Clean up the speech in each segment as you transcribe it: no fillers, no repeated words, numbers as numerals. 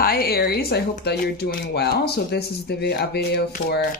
Hi Aries, I hope that you're doing well. So this is a video for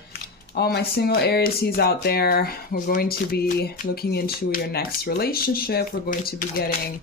all my single Aries out there. We're going to be looking into your next relationship. We're going to be getting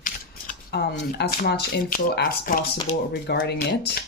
as much info as possible regarding it.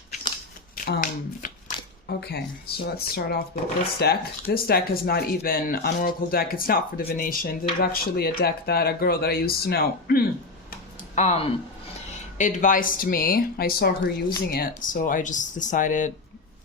Okay, so let's start off with this deck. This deck is not even an oracle deck. It's not for divination. There's actually a deck that a girl that I used to know advised me. I saw her using it, so I just decided,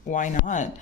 why not?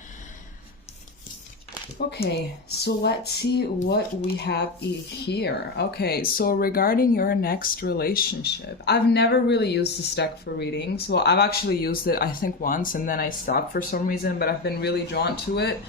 Okay, so let's see what we have here. Okay, so regarding your next relationship, I've never really used this deck for readings. Well, I've actually used it, I think, once, and then I stopped for some reason, but I've been really drawn to it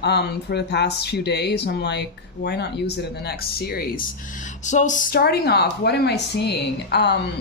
for the past few days. I'm like, why not use it in the next series? So starting off, what am I seeing?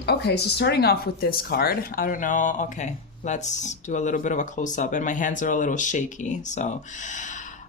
Okay, so starting off with this card, I don't know. Okay, let's do a little bit of a close-up, and my hands are a little shaky, so...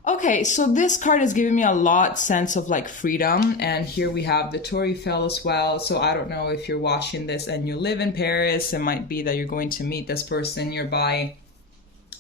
Okay, so this card is giving me a lot sense of like freedom, and here we have the Torifel as well. So I don't know if you're watching this and you live in Paris. It might be that you're going to meet this person nearby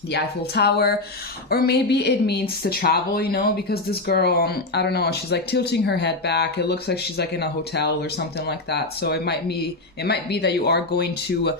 the Eiffel Tower, or maybe it means to travel, you know, because this girl, I don't know, she's like tilting her head back. It looks like she's like in a hotel or something like that. So it might be that you are going to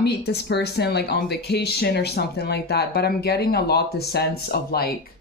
meet this person like on vacation or something like that. But I'm getting a lot the sense of like,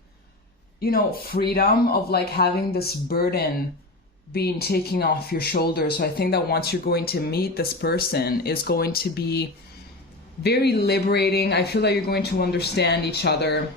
you know, freedom, of like having this burden being taken off your shoulders. So I think that once you're going to meet this person, is going to be very liberating. I feel like you're going to understand each other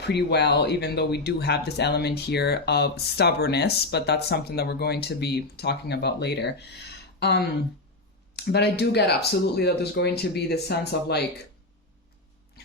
pretty well, even though we do have this element here of stubbornness, but that's something that we're going to be talking about later. But I do get absolutely that there's going to be this sense of like,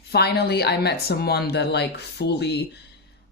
finally I met someone that like fully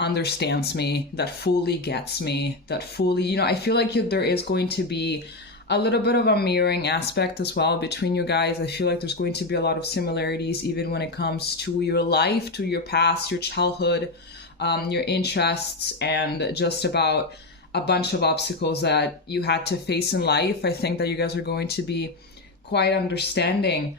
understands me, that fully gets me, that fully, you know, I feel like there is going to be a little bit of a mirroring aspect as well between you guys. I feel like there's going to be a lot of similarities, even when it comes to your life, to your past, your childhood, your interests, and just about a bunch of obstacles that you had to face in life. I think that you guys are going to be quite understanding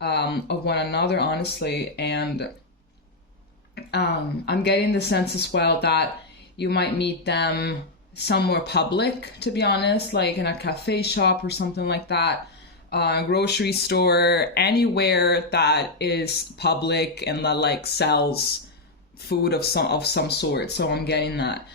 of one another, honestly, and I'm getting the sense as well that you might meet them somewhere public, to be honest, like in a cafe shop or something like that, grocery store, anywhere that is public and that like sells food of some sort. So I'm getting that.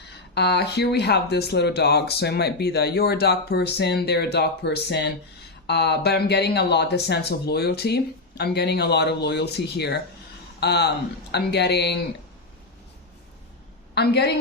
Here we have this little dog, so it might be that you're a dog person, they're a dog person, but I'm getting a lot the sense of loyalty. I'm getting a lot of loyalty here. I'm getting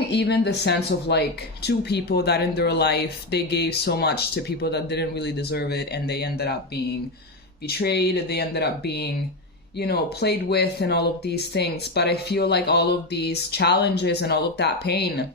even the sense of like two people that in their life, they gave so much to people that didn't really deserve it, and they ended up being betrayed, they ended up being, you know, played with and all of these things. But I feel like all of these challenges and all of that pain,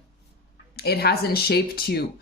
it hasn't shaped you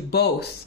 both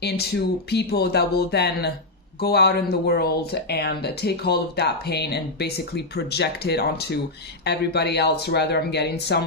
into people that will then go out in the world and take all of that pain and basically project it onto everybody else. Rather, I'm getting two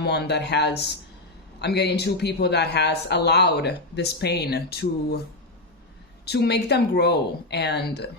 people that has allowed this pain to make them grow and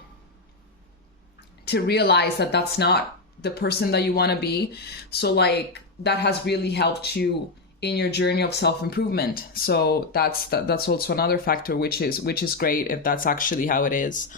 to realize that that's not the person that you want to be. So like that has really helped you in your journey of self-improvement. So that's also another factor, which is great if that's actually how it is.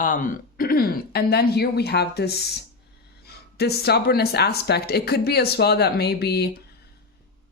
And then here we have this stubbornness aspect. It could be as well that maybe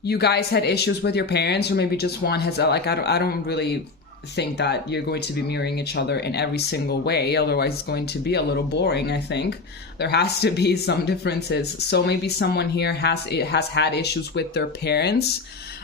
you guys had issues with your parents, or maybe just one has like, I don't really think that you're going to be mirroring each other in every single way. Otherwise it's going to be a little boring. I think there has to be some differences. So maybe someone here has had issues with their parents.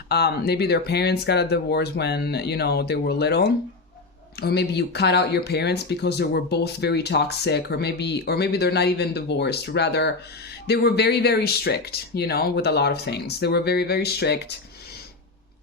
Maybe their parents got a divorce when, you know, they were little. Or maybe you cut out your parents because they were both very toxic, or maybe they're not even divorced. Rather, they were very, very strict, you know, with a lot of things. They were very, very strict.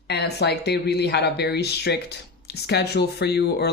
And it's like they really had a very strict schedule for you, or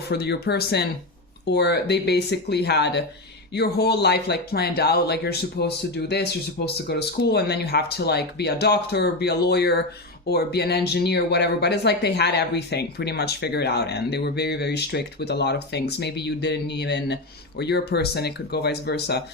for your person, or they basically had your whole life like planned out. Like, you're supposed to do this, you're supposed to go to school, and then you have to like be a doctor or be a lawyer or be an engineer, whatever, but it's like they had everything pretty much figured out, and they were very, very strict with a lot of things. Maybe you didn't even, or you're a person, it could go vice versa,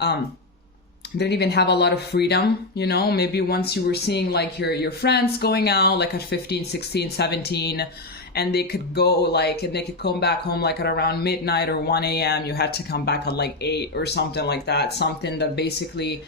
didn't even have a lot of freedom, you know. Maybe once you were seeing like your friends going out like at 15, 16, 17, and they could go like, and they could come back home like at around midnight or 1 a.m. You had to come back at like 8 or something like that. Something that basically,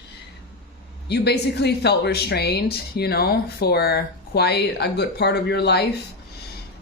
you basically felt restrained, you know, for quite a good part of your life.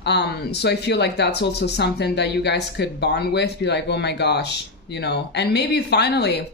So I feel like that's also something that you guys could bond with, be like, oh my gosh, you know. And maybe finally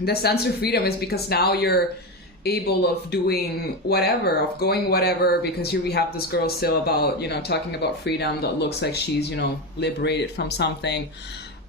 the sense of freedom is because now you're able of doing whatever, of going whatever, because here we have this girl still about, you know, talking about freedom that looks like she's, you know, liberated from something.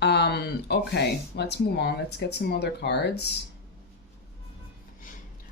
Okay, let's move on. Let's get some other cards.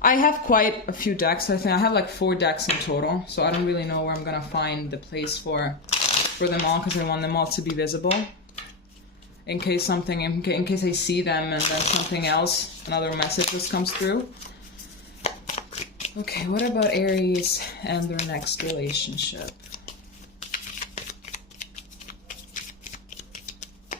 I have quite a few decks. I think I have like 4 decks in total, so I don't really know where I'm gonna find the place for them all, because I want them all to be visible. In case something, in case I see them and then something else, another message just comes through. Okay, what about Aries and their next relationship?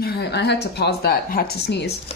Alright, I had to pause that, had to sneeze.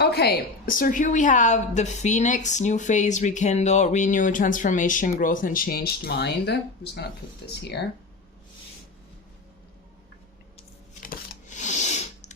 Okay, so here we have the Phoenix, new phase, rekindle, renew, transformation, growth, and changed mind. I'm just gonna put this here.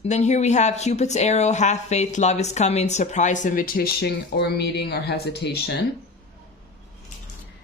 Then here we have Cupid's arrow, have faith, love is coming, surprise, invitation, or meeting, or hesitation.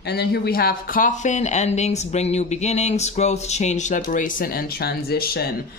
And then here we have coffin, endings, bring new beginnings, growth, change, liberation, and transition.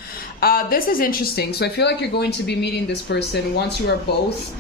This is interesting. So I feel like you're going to be meeting this person once you are both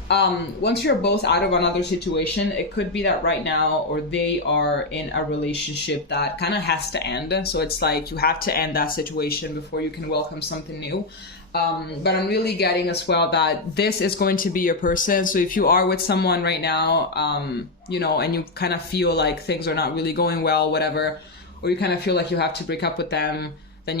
out of another situation. It could be that right now, or they are in a relationship that kind of has to end. So it's like you have to end that situation before you can welcome something new. But I'm really getting as well that this is going to be your person. So if you are with someone right now, you know, and you kind of feel like things are not really going well, whatever, or you kind of feel like you have to break up with them, then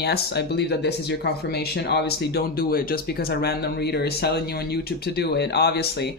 yes, I believe that this is your confirmation. Obviously, don't do it just because a random reader is telling you on YouTube to do it. Obviously,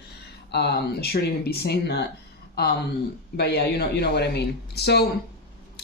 I shouldn't even be saying that. But yeah, you know what I mean. So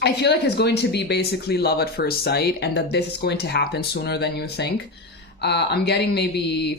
I feel like it's going to be basically love at first sight, and that this is going to happen sooner than you think. I'm getting maybe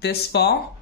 this fall,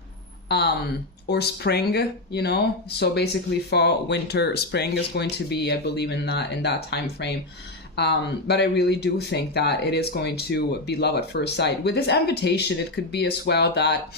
or spring, you know. So basically fall, winter, spring is going to be, I believe, in that time frame. But I really do think that it is going to be love at first sight. With this invitation, it could be as well that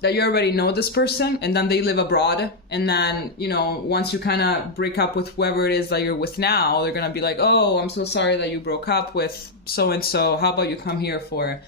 you already know this person, and then they live abroad, and then, you know, once you kind of break up with whoever it is that you're with now, they're gonna be like, oh, I'm so sorry that you broke up with so and so, how about you come here for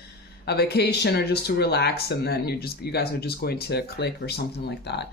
a vacation or just to relax, and then you guys are just going to click or something like that.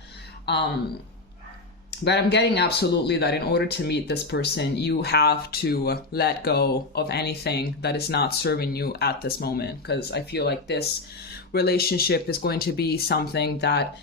But I'm getting absolutely that in order to meet this person, you have to let go of anything that is not serving you at this moment. Because I feel like this relationship is going to be something that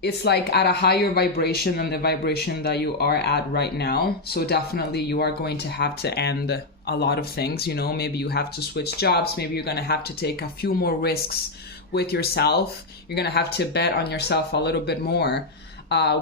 it's like at a higher vibration than the vibration that you are at right now. So definitely you are going to have to end a lot of things, you know. Maybe you have to switch jobs. Maybe you're going to have to take a few more risks with yourself. You're going to have to bet on yourself a little bit more.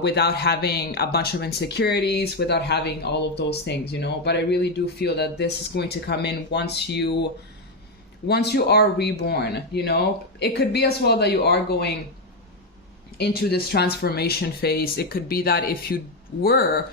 Without having a bunch of insecurities, without having all of those things, you know. But I really do feel that this is going to come in once you are reborn, you know. It could be as well that you are going into this transformation phase. It could be that if you were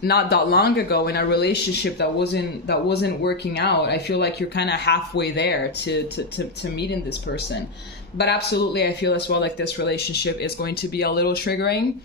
not that long ago in a relationship that wasn't working out, I feel like you're kind of halfway there to meeting this person. But absolutely, I feel as well like this relationship is going to be a little triggering.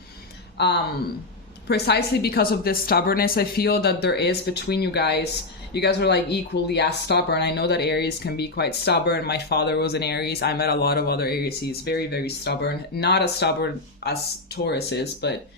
Precisely because of this stubbornness I feel that there is between you guys. You guys are like equally as stubborn. I know that Aries can be quite stubborn. My father was an Aries. I met a lot of other Aries. He's very, very stubborn. Not as stubborn as Taurus is, but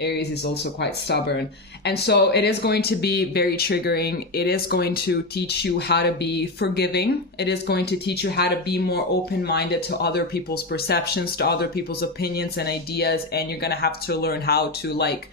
Aries is also quite stubborn. And so it is going to be very triggering. It is going to teach you how to be forgiving. It is going to teach you how to be more open-minded to other people's perceptions, to other people's opinions and ideas. And you're going to have to learn how to like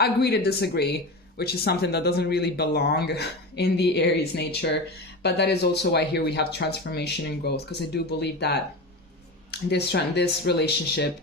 agree to disagree, which is something that doesn't really belong in the Aries nature. But that is also why here we have transformation and growth, because I do believe that this relationship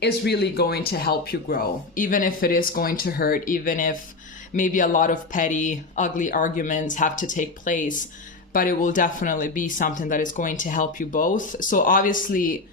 is really going to help you grow, even if it is going to hurt, even if maybe a lot of petty, ugly arguments have to take place, but it will definitely be something that is going to help you both. So obviously,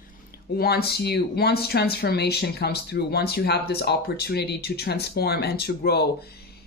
once transformation comes through, once you have this opportunity to transform and to grow,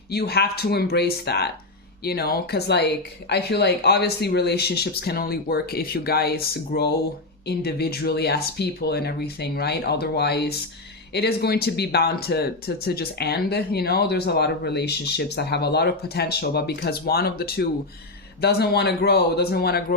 you have to embrace that, you know, because like, I feel like obviously relationships can only work if you guys grow individually as people and everything, right? Otherwise it is going to be bound to just end. You know, there's a lot of relationships that have a lot of potential, but because one of the two doesn't want to grow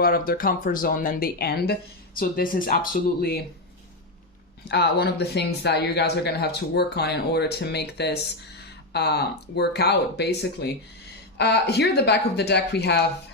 out of their comfort zone, then they end. So this is absolutely one of the things that you guys are going to have to work on in order to make this work out, basically. Here at the back of the deck we have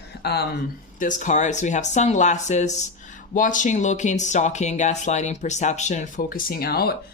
this card. So we have sunglasses, watching, looking, stalking, gaslighting, perception, focusing out.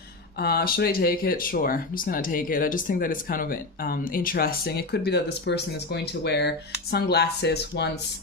Should I take it? Sure, I'm just gonna take it. I just think that it's kind of interesting. It could be that this person is going to wear sunglasses once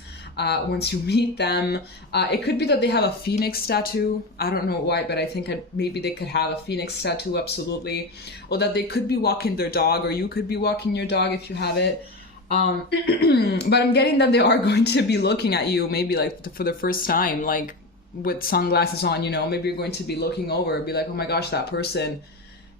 you meet them. It could be that they have a phoenix tattoo. I don't know why, but I think maybe they could have a phoenix tattoo, absolutely. Or that they could be walking their dog, or you could be walking your dog if you have it. But I'm getting that they are going to be looking at you, maybe like for the first time, like with sunglasses on, you know, maybe you're going to be looking over, be like, oh my gosh, that person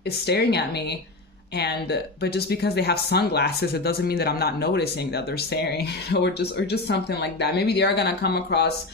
is staring at me. But just because they have sunglasses, it doesn't mean that I'm not noticing that they're staring, you know, or just something like that. Maybe they are going to come across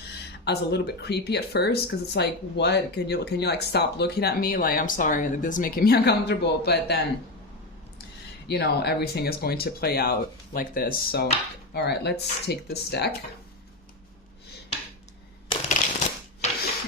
as a little bit creepy at first, because it's like, what, can you like stop looking at me? Like, I'm sorry, this is making me uncomfortable. But then, you know, everything is going to play out like this. So, all right, let's take this deck.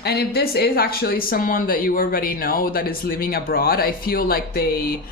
And if this is actually someone that you already know that is living abroad, I feel like they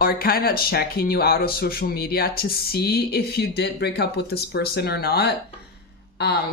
are kind of checking you out of social media to see if you did break up with this person or not.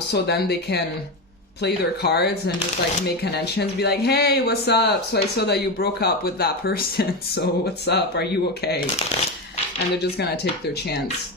So then they can play their cards and just like make an entrance, be like, hey, what's up? So I saw that you broke up with that person. So what's up? Are you okay? And they're just gonna take their chance.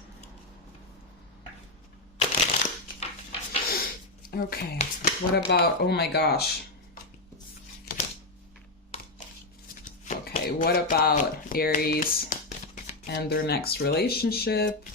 Okay, what about, oh my gosh. Okay, what about Aries and their next relationship?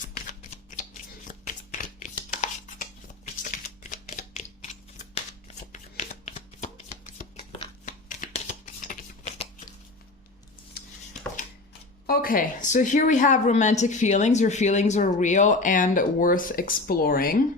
Okay, so here we have romantic feelings. Your feelings are real and worth exploring.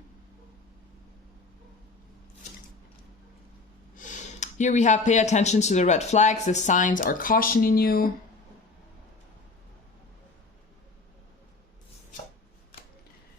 Here we have pay attention to the red flags. The signs are cautioning you.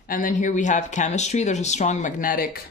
And then here we have chemistry. There's a strong magnetic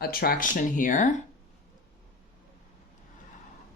attraction here.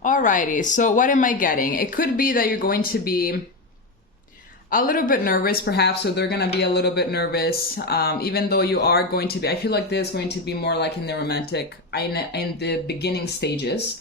Alrighty, so what am I getting? It could be that you're going to be a little bit nervous, perhaps, so they're going to be a little bit nervous, even though you are going to be, I feel like this is going to be more like in the romantic, in the beginning stages.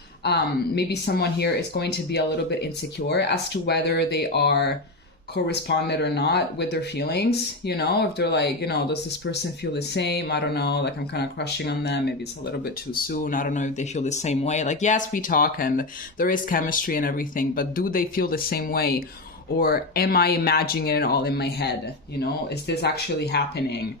Maybe someone here is going to be a little bit insecure as to whether they are corresponded or not with their feelings, you know, if they're like, you know, does this person feel the same? I don't know, like I'm kind of crushing on them, maybe it's a little bit too soon, I don't know if they feel the same way. Like, yes, we talk and there is chemistry and everything, but do they feel the same way? Or am I imagining it all in my head? You know, is this actually happening?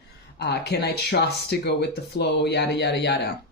Can I trust to go with the flow? Yada, yada, yada.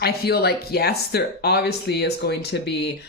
I feel like, yes, there obviously is going to be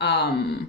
the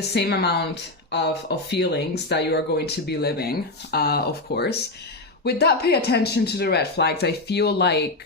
same amount of feelings that you are going to be living, of course. With that, pay attention to the red flags. I feel like,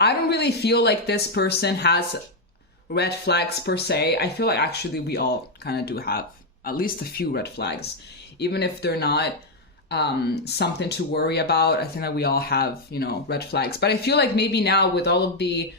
I don't really feel like this person has red flags per se. I feel like actually we all kind of do have at least a few red flags, even if they're not something to worry about. I think that we all have, you know, red flags. But I feel like maybe now with all of the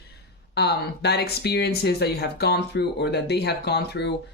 bad experiences that you have gone through or that they have gone through,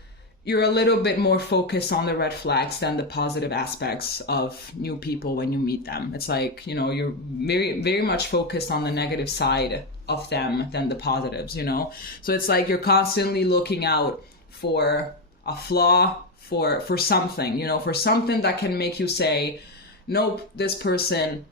you're a little bit more focused on the red flags than the positive aspects of new people when you meet them. It's like, you know, you're very, very much focused on the negative side of them than the positives, you know? So it's like you're constantly looking out for a flaw, for something, you know, for something that can make you say, nope, this person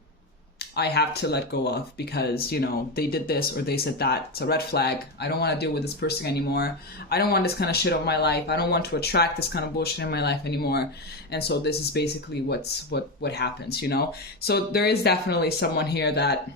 I have to let go of because, you know, they did this or they said that. It's a red flag. I don't want to deal with this person anymore. I don't want this kind of shit in my life. I don't want to attract this kind of bullshit in my life anymore. And so this is basically what happens, you know? So there is definitely someone here that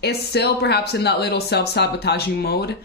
is still perhaps in that little self-sabotaging mode.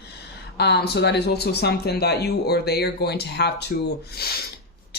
So that is also something that you or they are going to have to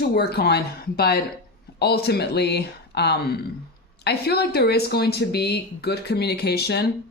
work on. But ultimately, I feel like there is going to be good communication.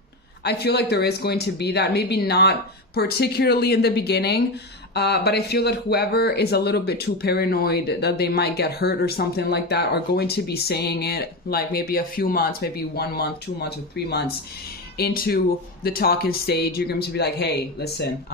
I feel like there is going to be that, maybe not particularly in the beginning, but I feel that whoever is a little bit too paranoid that they might get hurt or something like that are going to be saying it like maybe a few months, maybe 1 month, 2 months, or 3 months into the talking stage. You're going to be like, hey, listen,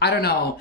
I don't know,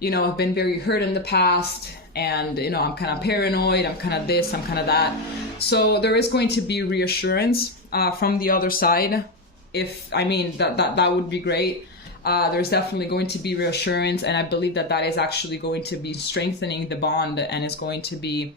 you know, I've been very hurt in the past, and, you know, I'm kind of paranoid, I'm kind of this, I'm kind of that. So there is going to be reassurance from the other side. That would be great. There's definitely going to be reassurance, and I believe that that is actually going to be strengthening the bond, and is going to be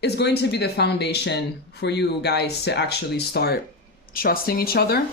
the foundation for you guys to actually start trusting each other.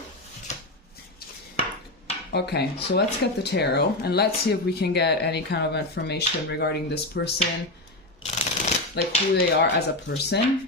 Okay, so let's get the tarot and let's see if we can get any kind of information regarding this person, like who they are as a person.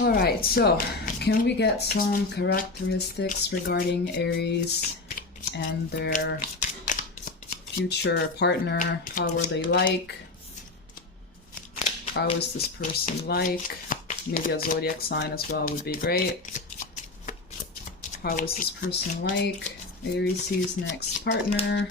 All right, so can we get some characteristics regarding Aries and their future partner? How are they like? How is this person like? Maybe a zodiac sign as well would be great. How is this person like? Aries' next partner.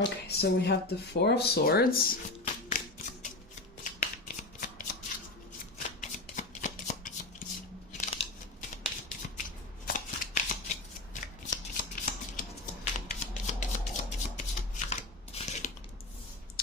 Okay, so we have the Four of Swords.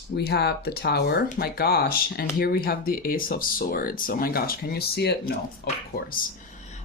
We have the Tower, my gosh, and here we have the Ace of Swords. Oh my gosh, can you see it? No, of course.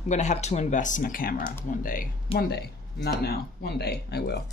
I'm gonna have to invest in a camera one day. One day, not now, one day I will.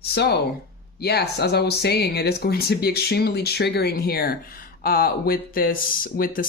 So, yes, as I was saying, it is going to be extremely triggering here with this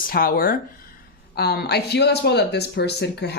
Tower. I feel as well that this person could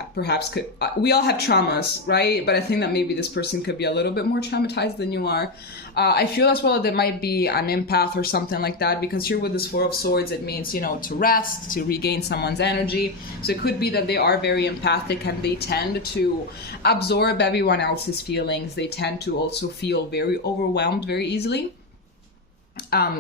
we all have traumas, right? But I think that maybe this person could be a little bit more traumatized than you are. I feel as well that there might be an empath or something like that, because here with this Four of Swords, it means, you know, to rest, to regain someone's energy. So it could be that they are very empathic and they tend to absorb everyone else's feelings. They tend to also feel very overwhelmed very easily.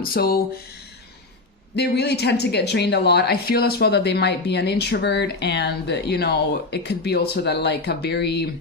So they really tend to get drained a lot. I feel as well that they might be an introvert, and, you know, it could be also that like a very,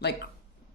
like,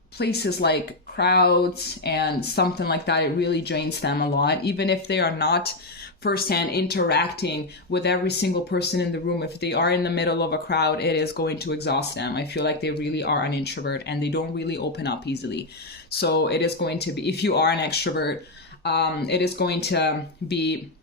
places like crowds and something like that, it really drains them a lot. Even if they are not firsthand interacting with every single person in the room, if they are in the middle of a crowd, it is going to exhaust them. I feel like they really are an introvert and they don't really open up easily. So it is going to be, if you are an extrovert, it is going to be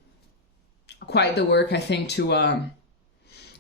quite the work, I think, to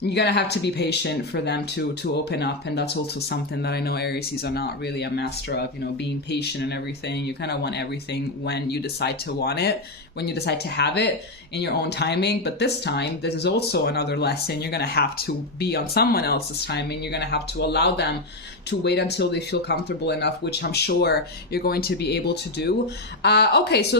you're gonna have to be patient for them to open up. And that's also something that I know Aries are not really a master of, you know, being patient and everything. You kind of want everything when you decide to want it, when you decide to have it in your own timing. But this time, this is also another lesson. You're gonna have to be on someone else's timing. You're gonna have to allow them to wait until they feel comfortable enough, which I'm sure you're going to be able to do. Okay, so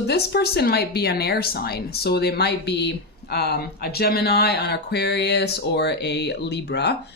this person might be an air sign. So they might be a Gemini, an Aquarius, or a Libra.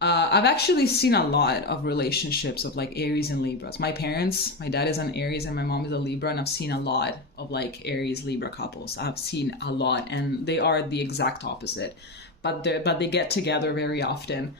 I've actually seen a lot of relationships of like Aries and Libras. My dad is an Aries and my mom is a Libra, and I've seen a lot of like Aries Libra couples. I've seen a lot, and they are the exact opposite, but they get together very often.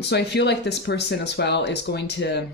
So I feel like this person as well is going to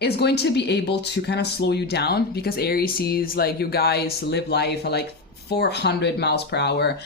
is going to be able to kind of slow you down, because Aries sees like you guys live life at like 400 miles per hour.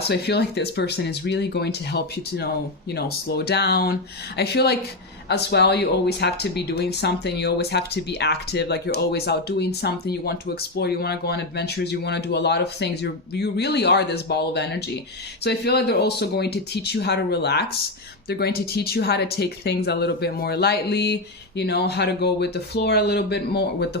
So I feel like this person is really going to help you to slow down. I feel like as well, you always have to be doing something. You always have to be active. Like you're always out doing something. You want to explore. You want to go on adventures. You want to do a lot of things. You really are this ball of energy. So I feel like they're also going to teach you how to relax. They're going to teach you how to take things a little bit more lightly, how to go with the floor a little bit more, with the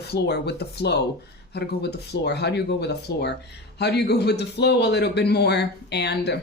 flow, how to go with the floor. How do you go with the floor? How do you go with the flow a little bit more? And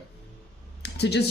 to just,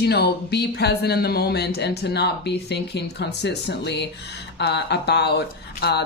be present in the moment, and to not be thinking consistently about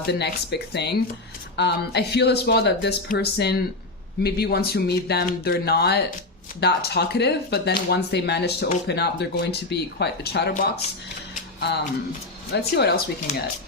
the next big thing. I feel as well that this person, maybe once you meet them, they're not that talkative, but then once they manage to open up, they're going to be quite the chatterbox. Let's see what else we can get.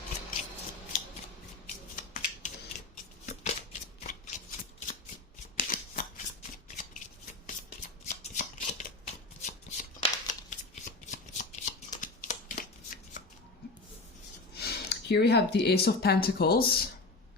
Here we have the Ace of Pentacles.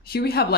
Here we have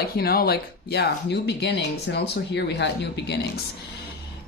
new beginnings. And also here we had new beginnings.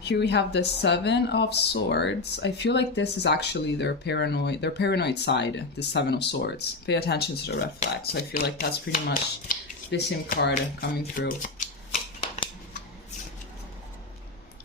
Here we have the Seven of Swords. I feel like this is actually their paranoid side, the Seven of Swords. Pay attention to the red flag. So I feel like that's pretty much the same card coming through.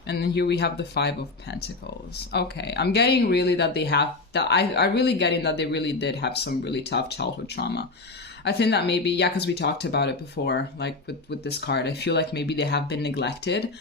And then here we have the Five of Pentacles. Okay, I'm getting really that they have that. I'm really getting that they really did have some really tough childhood trauma. I think that maybe, because we talked about it before, like with this card, I feel like maybe they have been neglected,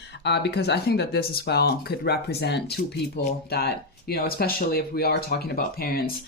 because I think that this as well could represent two people that, especially if we are talking about parents,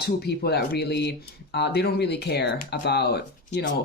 two people that really, they don't really care about,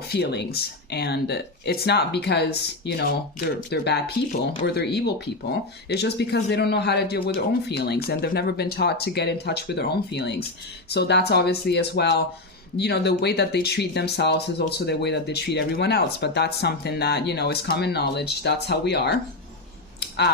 feelings. And it's not because, they're bad people or they're evil people. It's just because they don't know how to deal with their own feelings, and they've never been taught to get in touch with their own feelings. So that's obviously as well, the way that they treat themselves is also the way that they treat everyone else. But that's something that, is common knowledge. That's how we are.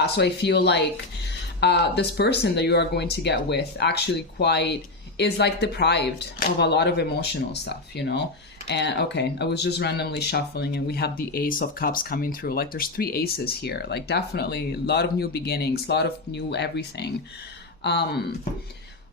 So I feel like this person that you are going to get with actually is like deprived of a lot of emotional stuff, And okay, I was just randomly shuffling, and we have the Ace of Cups coming through. Like there's 3 aces here. Like definitely a lot of new beginnings, a lot of new everything.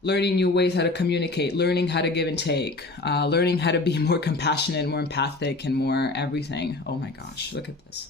Learning new ways how to communicate, learning how to give and take, learning how to be more compassionate, more empathic, and more everything. Oh my gosh, look at this.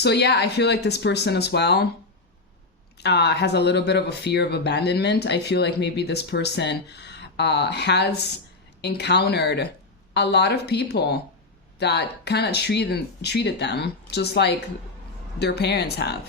So yeah, I feel like this person as well has a little bit of a fear of abandonment. I feel like maybe this person has encountered a lot of people that kind of treated them just like their parents have,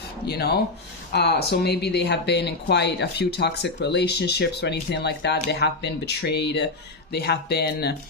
so maybe they have been in quite a few toxic relationships or anything like that. They have been betrayed, they have been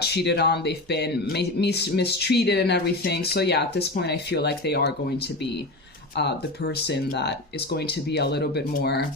cheated on, they've been mistreated and everything. So yeah, at this point I feel like they are going to be the person that is going to be a little bit more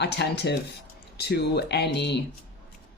attentive to any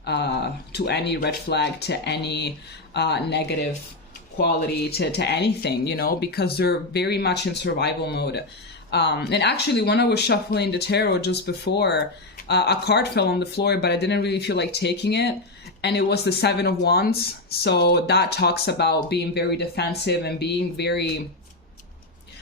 red flag, to any negative quality, to anything, because they're very much in survival mode. And actually, when I was shuffling the tarot just before, a card fell on the floor, but I didn't really feel like taking it. And it was the Seven of Wands. So that talks about being very defensive and being very,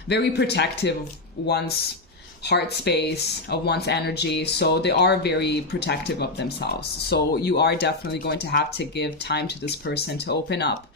very protective of one's heart space, of one's energy. So they are very protective of themselves. So you are definitely going to have to give time to this person to open up.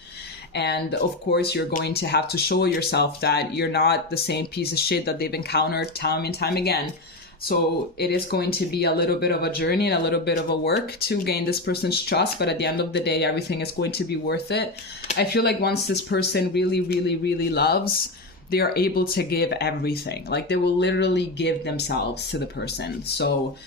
And of course, you're going to have to show yourself that you're not the same piece of shit that they've encountered time and time again. So it is going to be a little bit of a journey and a little bit of a work to gain this person's trust. But at the end of the day, everything is going to be worth it. I feel like once this person really, really, really loves, they are able to give everything. Like they will literally give themselves to the person. So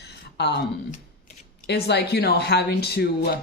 it's like, having to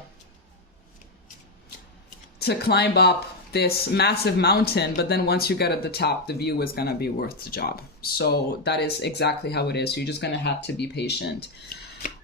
climb up this massive mountain, but then once you get at the top, the view is going to be worth the job. So that is exactly how it is. You're just going to have to be patient.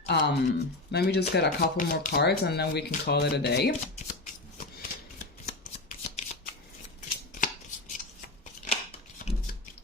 Let me just get a couple more cards and then we can call it a day.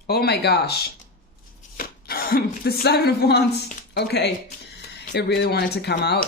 Oh my gosh. The Seven of Wands. Okay. It really wanted to come out.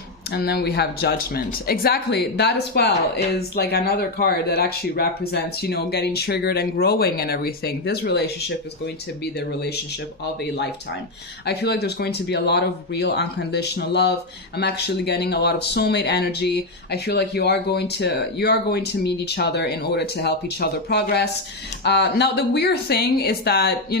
And then we have Judgment. Exactly. That as well is like another card that actually represents, you know, getting triggered and growing and everything. This relationship is going to be the relationship of a lifetime. I feel like there's going to be a lot of real unconditional love. I'm actually getting a lot of soulmate energy. I feel like you are going to meet each other in order to help each other progress. Now, the weird thing is that, you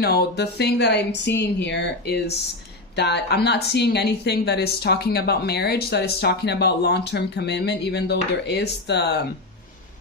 know, the thing that I'm seeing here is that I'm not seeing anything that is talking about marriage, that is talking about long-term commitment, even though there is the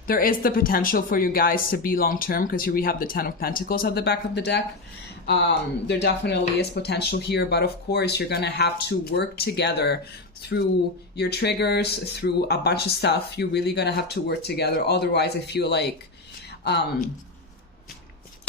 potential for you guys to be long-term, because here we have the Ten of Pentacles at the back of the deck. There definitely is potential here, but of course you're gonna have to work together through your triggers, through a bunch of stuff. You're really gonna have to work together. Otherwise, I feel like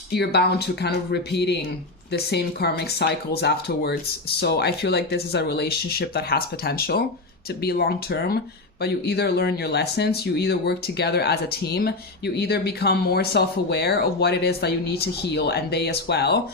you're bound to kind of repeating the same karmic cycles afterwards. So I feel like this is a relationship that has potential to be long-term, but you either learn your lessons, you either work together as a team, you either become more self-aware of what it is that you need to heal, and they as well.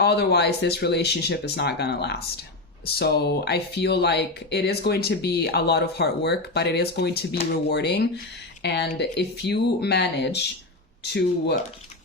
Otherwise, this relationship is not gonna last. So I feel like it is going to be a lot of hard work, but it is going to be rewarding. And if you manage to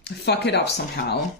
fuck it up somehow,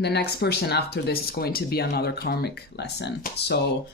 the next person after this is going to be another karmic lesson. So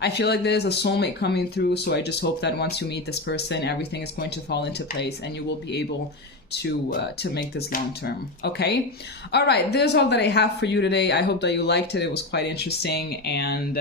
I feel like there's a soulmate coming through. So I just hope that once you meet this person, everything is going to fall into place and you will be able to make this long term. Okay. All right. This is all that I have for you today. I hope that you liked it. It was quite interesting. And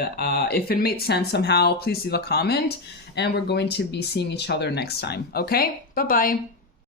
if it made sense somehow, please leave a comment, and we're going to be seeing each other next time. Okay. Bye-bye.